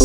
A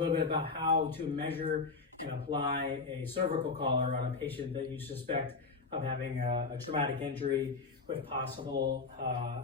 little bit about how to measure and apply a cervical collar on a patient that you suspect of having a traumatic injury with possible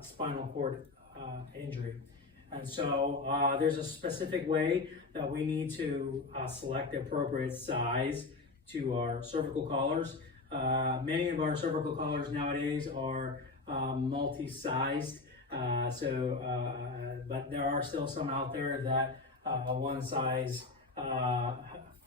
spinal cord injury. And so there's a specific way that we need to select the appropriate size to our cervical collars. Many of our cervical collars nowadays are multi-sized, but there are still some out there that one size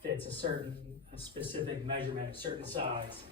fits a specific measurement, a certain size.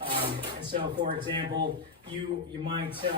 And so, for example, you might see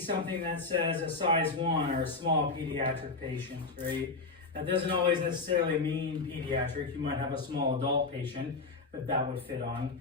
something that says a size 1 or a small pediatric patient, right? That doesn't always necessarily mean pediatric. You might have a small adult patient that would fit on.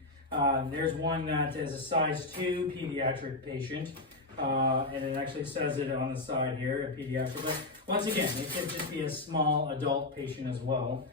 There's one that is a size 2 pediatric patient, and it actually says it on the side here, a pediatric. But once again, it could just be a small adult patient as well.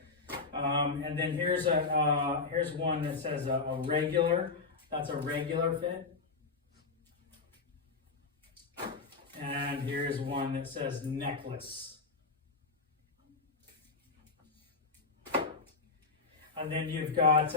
And then here's one that says a regular. That's a regular fit. And here's one that says necklace. And then you've got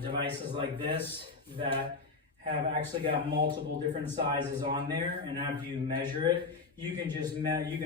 devices like this that have actually got multiple different sizes on there, and after you measure it, you can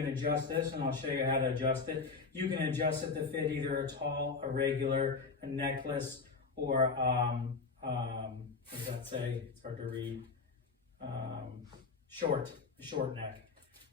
adjust this, and I'll show you how to adjust it. You can adjust it to fit either a tall, a regular, a necklace, or what does that say? It's hard to read. Short neck.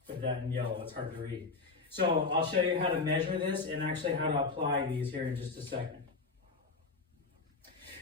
Put that in yellow, it's hard to read. So I'll show you how to measure this and actually how to apply these here in just a second.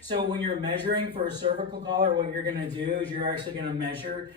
So when you're measuring for a cervical collar, what you're going to do is you're actually going to measure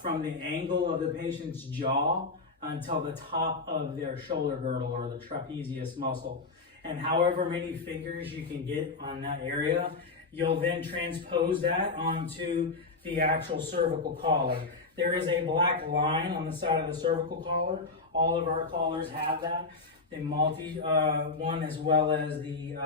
from the angle of the patient's jaw until the top of their shoulder girdle or the trapezius muscle. And however many fingers you can get on that area, you'll then transpose that onto the actual cervical collar. There is a black line on the side of the cervical collar. All of our collars have that. The multi one as well as the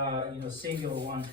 single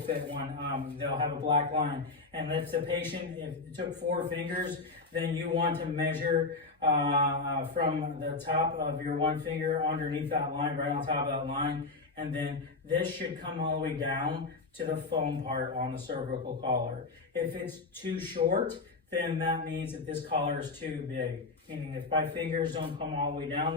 fit one, they'll have a black line. And if the patient, if it took 4 fingers, then you want to measure from the top of your one finger underneath that line, right on top of that line. And then this should come all the way down to the foam part on the cervical collar. If it's too short, then that means that this collar is too big. Meaning if my fingers don't come all the way down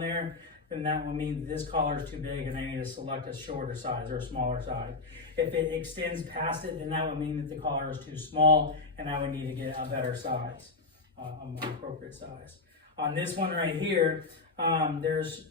there, then that will mean this collar is too big and I need to select a shorter size or a smaller size. If it extends past it, then that would mean that the collar is too small and I would need to get a better size, a more appropriate size. On this one right here, there's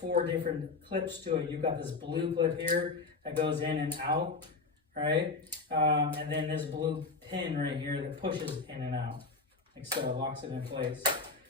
4 different clips to it. You've got this blue clip here that goes in and out, right? And then this blue pin right here that pushes in and out, like so, locks it in place.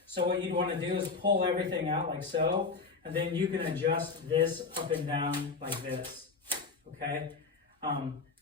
So what you'd want to do is pull everything out like so, and then you can adjust this up and down like this, okay?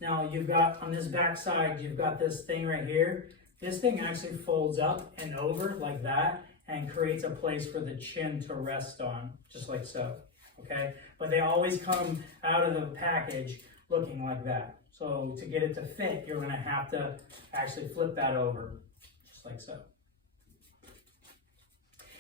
Now you've got, on this back side, you've got this thing right here. This thing actually folds up and over like that and creates a place for the chin to rest on, just like so, okay? But they always come out of the package looking like that. So to get it to fit, you're gonna have to actually flip that over, just like so.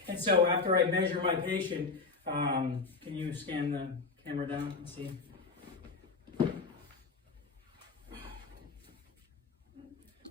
And so after I measure my patient, can you scan the camera down and see?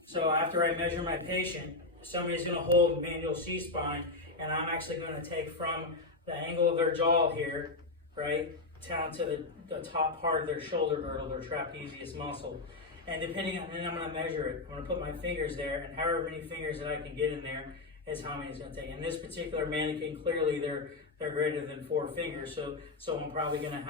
So after I measure my patient, somebody's going to hold manual C-spine, and I'm actually going to take from the angle of their jaw here, right, down to the top part of their shoulder girdle, their trapezius muscle. And depending on, then I'm going to measure it. I'm going to put my fingers there, and however many fingers that I can get in there is how many it's going to take. In this particular mannequin, clearly they're greater than 4 fingers, so I'm probably going to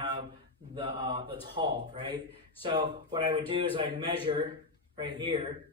have the tall, right? So what I would do is I'd measure right here,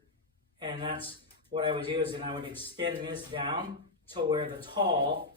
and that's what I would do is then I would extend this down to where the tall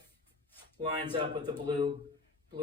lines up with the blue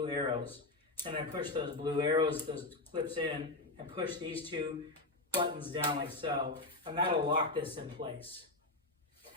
arrows. And I push those blue arrows, those clips in, and push these 2 buttons down like so, and that'll lock this in place.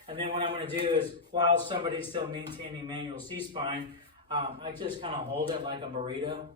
And then what I'm going to do is, while somebody's still maintaining manual C-spine, I just kind of hold it like a burrito,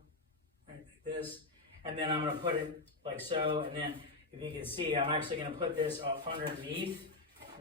right, like this, and then I'm going to put it like so, and then if you can see, I'm actually going to put this up underneath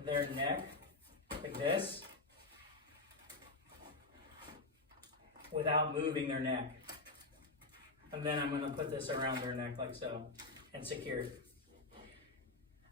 their neck, like this, without moving their neck. And then I'm going to put this around their neck like so, and secure it.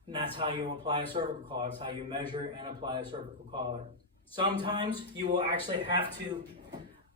And that's how you apply a cervical collar. That's how you measure and apply a cervical collar. Sometimes you will actually have to,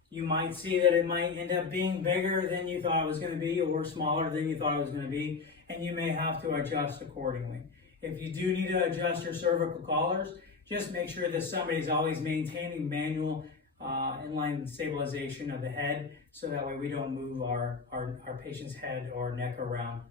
you might see that it might end up being bigger than you thought it was going to be, or smaller than you thought it was going to be, and you may have to adjust accordingly. If you do need to adjust your cervical collars, just make sure that somebody's always maintaining manual inline stabilization of the head, so that way we don't move our patient's head or neck around.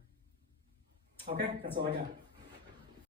Okay, that's all I got.